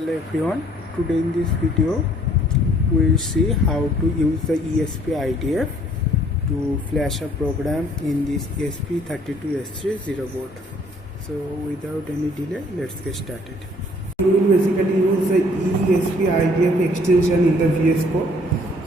Hello everyone, today in this video we will see how to use the ESP-IDF to flash a program in this ESP32-S3 board. So without any delay, let's get started. We will basically use the ESP-IDF extension in the VS Code.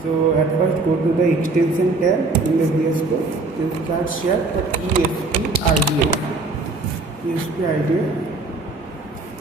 So at first go to the extension tab in the VS Code, then start share the ESP-IDF.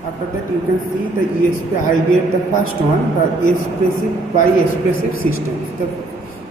After that you can see the ESP-IDF, the first one, the expressive by expressive systems,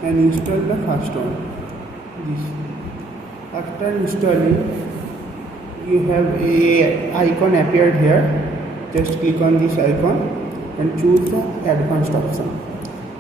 and install the first one. After installing, you have a icon appeared here. Just click on this icon and choose the advanced option.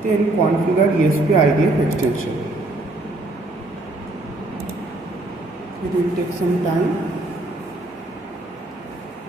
Then configure ESP-IDF extension. It will take some time.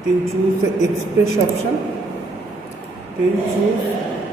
Then choose the Express option. Then choose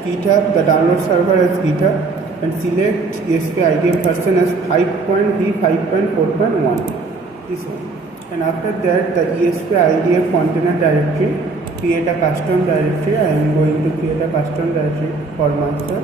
GitHub, the download server as GitHub, and select ESP-IDF version as 5.v5.4.1. This one. And after that, the ESP-IDF container directory. Create a custom directory. I am going to create a custom directory for myself.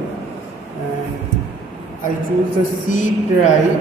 And I choose the C drive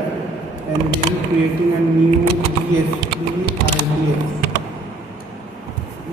and then creating a new ESP-IDF.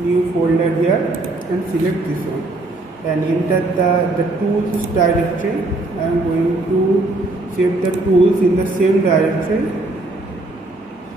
New folder here and select this one and enter the tools directory. I am going to save the tools in the same directory.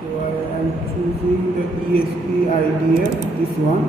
So I am choosing the ESP-IDF, this one,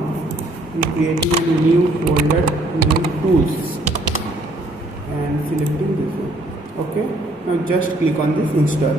and creating a new folder named tools and selecting this one. Okay, now just click on this install.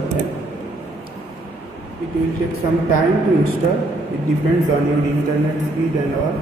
It will take some time to install. It depends on your internet speed and all.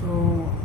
So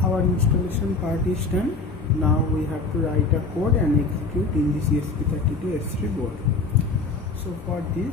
our installation part is done. Now we have to write a code and execute in this ESP32-S3 board. So for this,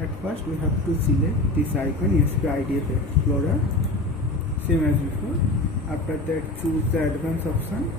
at first we have to select this icon, ESP-IDF Explorer, same as before. After that, choose the advanced option.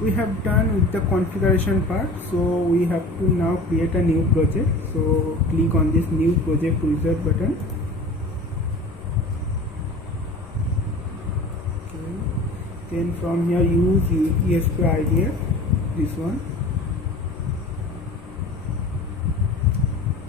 We have done with the configuration part, so we have to now create a new project. So click on this new project wizard button. Okay. Then from here use ESP-IDF, this one.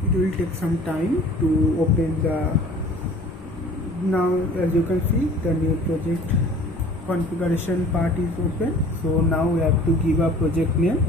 It will take some time to open the. Now as you can see, the new project configuration part is open. So now we have to give a project name.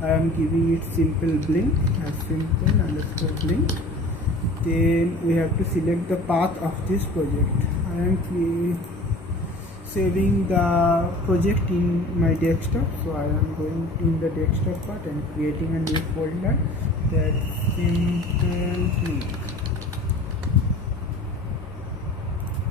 I am giving it simple blink as simple_blink. Then we have to select the path of this project. I am saving the project in my desktop, so I am going in the desktop part and creating a new folder, that's simple blink.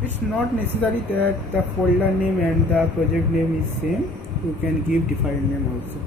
It's not necessary that the folder name and the project name is same. You can give different name also.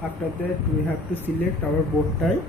After that, we have to select our board type.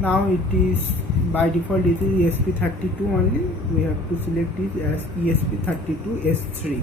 Now it is by default it is ESP32 only. We have to select it as ESP32-S3.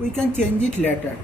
We can change it later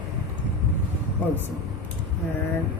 also. And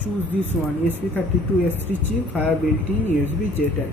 choose this one, ESP32-S3 chip via built-in USB J type.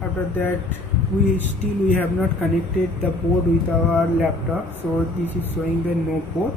After that, we have not connected the board with our laptop, so this is showing the no port.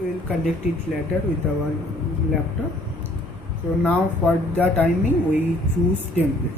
We will connect it later with our laptop. So now for the timing we choose template.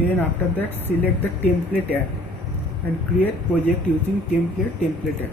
Then after that select the template add and create project using template add.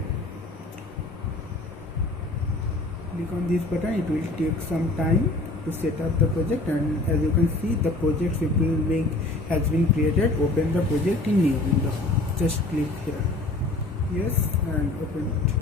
Click on this button. It will take some time to set up the project, and as you can see the project has been created. Open the project in new window. Just click here, yes, and open it.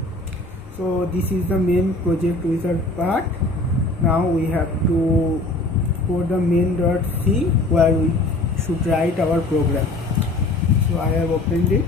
So this is the main project wizard part. Now we have to go the main.c where we should write our program. So I have opened it,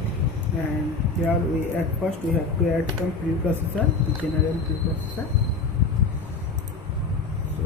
and here at first we have to add some preprocessor, the general preprocessor. So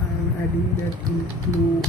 I am adding that include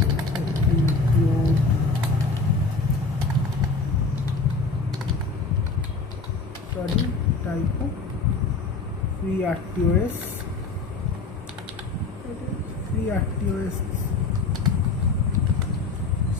sorry, typo, free RTOS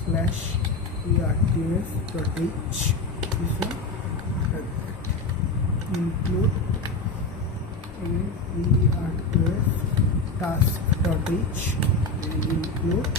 slash free RTOS.h, this one, include free RTOS task.h, and include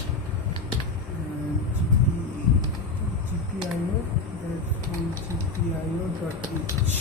GPIO, that's on GPIO.h.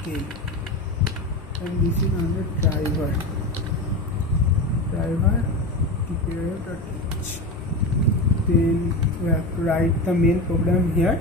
Okay, and this is under driver GPIO.h. Then we have to write the main program here.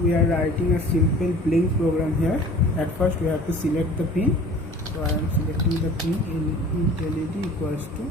We are writing a simple blink program here. At first we have to select the pin. So I am selecting the pin in LED equals to.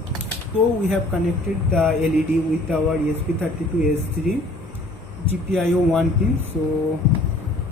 So we have connected the LED with our ESP32-S3 GPIO 1 pin. So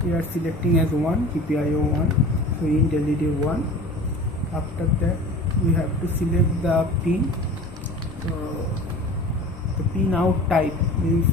we are selecting as 1 GPIO 1. So int LED 1. After that we have to select the pin. The pin out type means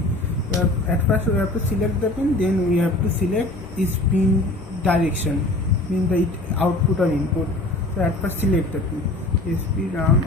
at first we have to select the pin, then we have to select this pin direction, means the output or input. So at first select the pin ESP RAM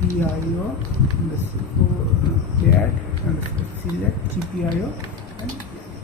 GPIO that select GPIO and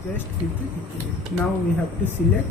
just hit the GPIO. Now we have to select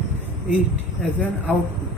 it as an output.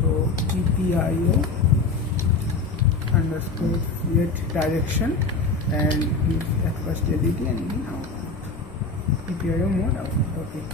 So GPIO select direction and use at first LED and then output. GPIO mode output. Okay.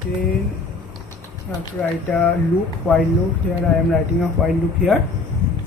Then I have to write a loop, while loop. Here I am writing a while loop here.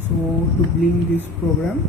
So to blink this program,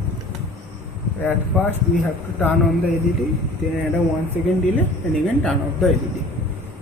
at first we have to turn on the LED, then add a 1 second delay and again turn off the LED.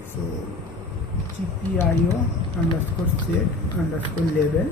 So GPIO set label,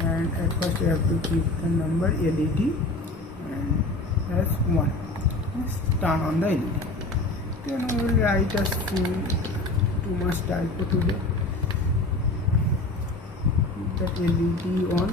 and at first we have to keep the number LED and as 1. Let's turn on the LED. Then we will write a string, too much typo today. That LED on,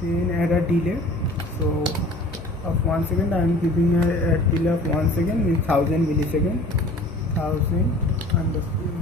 then add a delay. So of 1 second I am giving a delay of 1 second, means 1000 milliseconds. 1000 underscore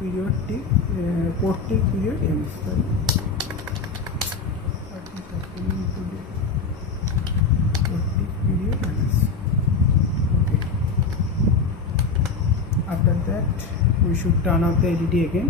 periodic period m. Sorry. What is happening today? Period ms. Okay. After that we should turn off the LED again.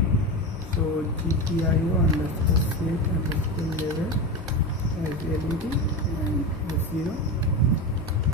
So GPIO set level as LED and as 0.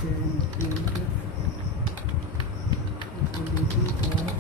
Then printf LED off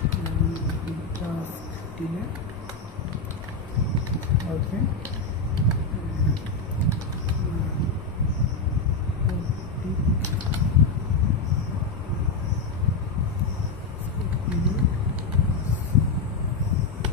and task delay. Okay.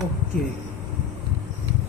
Okay,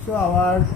so our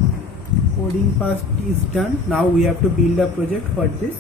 coding part is done. Now we have to build a project for this.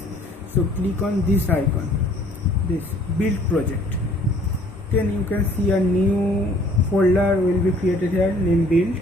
So click on this icon, this build project. Then you can see a new folder will be created here named build.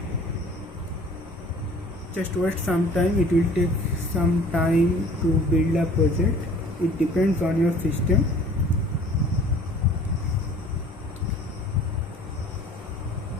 Just wait some time, it will take some time to build a project. It depends on your system.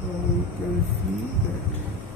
So you can see that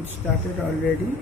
it started already.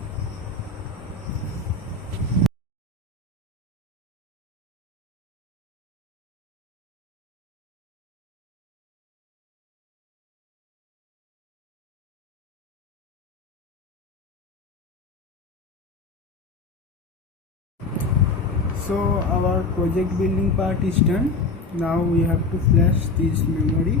So our project building part is done. Now we have to flash this memory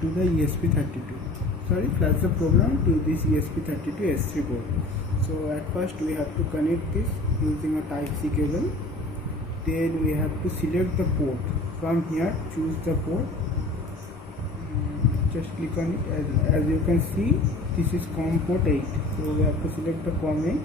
to the ESP32. Flash the program to this ESP32-S3 board. So at first we have to connect this using a Type-C cable. Then we have to select the port. From here, choose the port. Just click on it. As you can see, this is COM port 8. So we have to select the COM 8.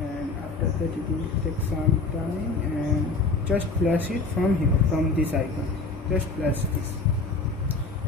And after that it will take some time, and just flash it from here, from this icon. Just flash this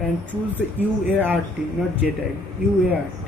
and choose the UART, not JTAG, UART.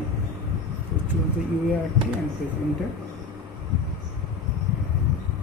So choose the UART and press enter,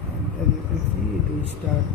and as you can see it will start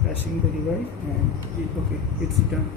flashing the device, and okay, it's done.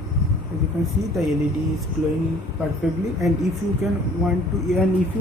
As you can see, the LED is glowing perfectly. And if you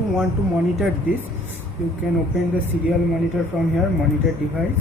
want to monitor this, you can open the serial monitor from here, monitor device.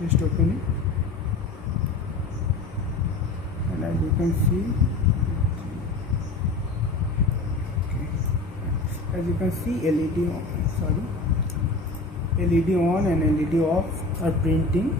Just open it, and as you can see, LED on and LED off are printing,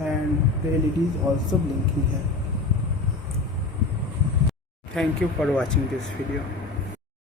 and the LED is also blinking here. Thank you for watching this video.